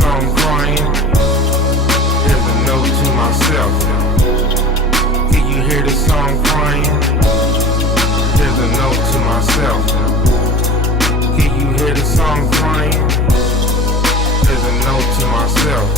song crying? There's a note to myself. Can you hear the song crying? There's a note to myself. Can you hear the song crying? There's a note to myself.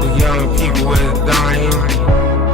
The young people is dying.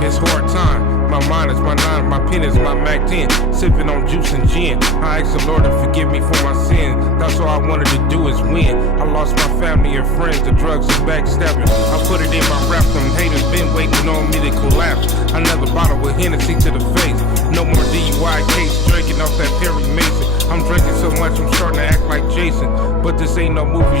It's hard time. My mind is my 9, my pen is my Mac 10. Sipping on juice and gin. I ask the Lord to forgive me for my sins. That's all I wanted to do is win. I lost my family and friends, the drugs and backstabbing. I put it in my rap, them haters been waiting on me to collapse. Another bottle with Hennessy to the face. No more DUI case, drinking off that Perry Mason. I'm drinking so much I'm starting to act like Jason. But this ain't no movie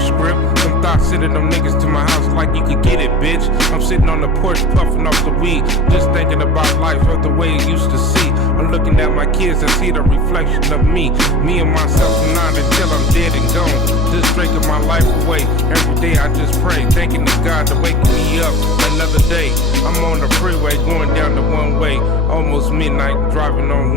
script. Some thoughts sending them niggas to my house like you could get it, bitch. I'm sitting on the porch puffing off the weed, just thinking about life of the way it used to see. I'm looking at my kids, I see the reflection of me. Me and myself not until I'm dead and gone. Just drinking my life away. Every day I just pray, thanking to God to wake me up another day. I'm on the freeway going down the one way. Almost midnight, driving on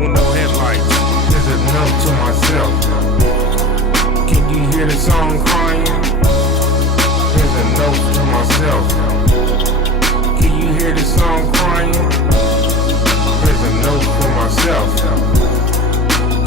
with no headlights. There's a note to myself. Can you hear the song crying? There's a note to myself. Can you hear the song crying? There's a note for myself.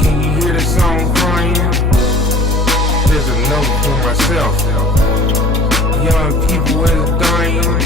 Can you hear the song crying? There's a note for myself. Young people is dying.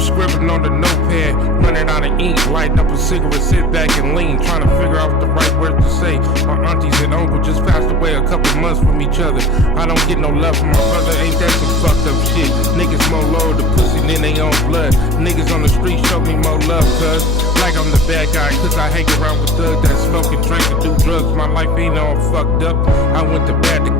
Scribbling on the notepad, running out of ink, lighting up a cigarette, sit back and lean, trying to figure out the right words to say. My aunties and uncle just passed away a couple months from each other. I don't get no love from my brother, ain't that some fucked up shit? Niggas more low the pussy than they own blood. Niggas on the street show me more love, cuz like I'm the bad guy, cause I hang around with thugs that smoke and drink and do drugs. My life ain't all fucked up. I went to bad to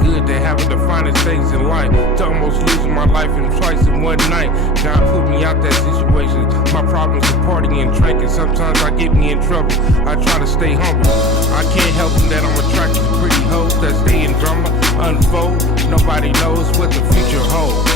good, to having the finest things in life, to almost losing my life in twice in one night. God put me out that situation. My problems are partying and drinking. Sometimes I get me in trouble. I try to stay humble. I can't help it that I'm attracted to pretty hoes that stay in drama, unfold. Nobody knows what the future holds.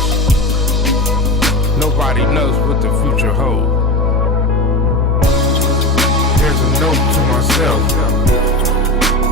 Nobody knows what the future holds. There's a note to myself.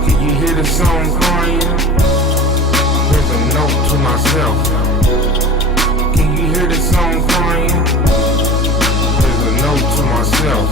Can you hear the song crying? There's a note to myself. Can you hear the song crying? There's a note to myself.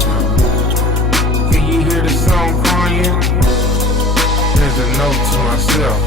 Can you hear the song crying? There's a note to myself.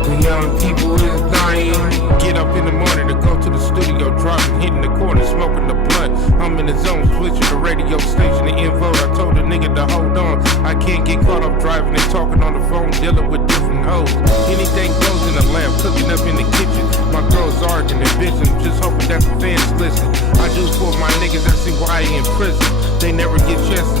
The young people is dying. Get up in the morning to go to the studio, dropping, hitting the corner, smoking the blunt. I'm in the zone, switching the radio station to info. I told the nigga to hold on. I can't get caught up driving and talking on the phone, dealing with different hoes. Anything goes in the lab, cooking up in the kitchen. My girl's arguing and bitching, just hoping that the fans listen. I do for my niggas that see why in prison. They never get a chance to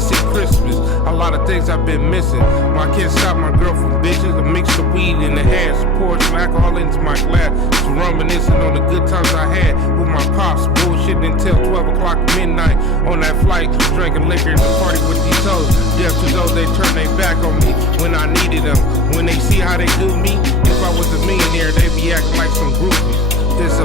see Christmas. A lot of things I've been missing. I can't stop my girl from bitches. I mix the weed in the hash, pour some alcohol into my glass. Just reminiscing on the good times I had with my pops. Bullshitting until 12 o'clock midnight on that flight, drinking liquor in the party with these hoes. Deaf to those, they turn their back on me when I needed them. When they see how they do me, if I was a millionaire, they be acting like some groupies. This a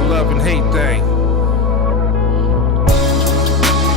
love and hate thing.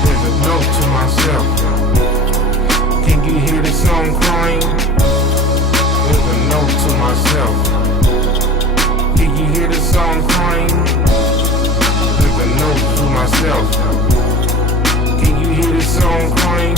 There's a note to myself. Can you hear the song crying? There's a note to myself. Can you hear the song crying? There's a note to myself. Can you hear the song crying?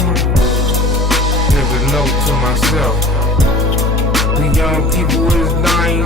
There's a note to myself. The young people is dying.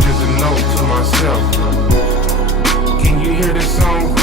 There's a note to myself. Can you hear the song crying?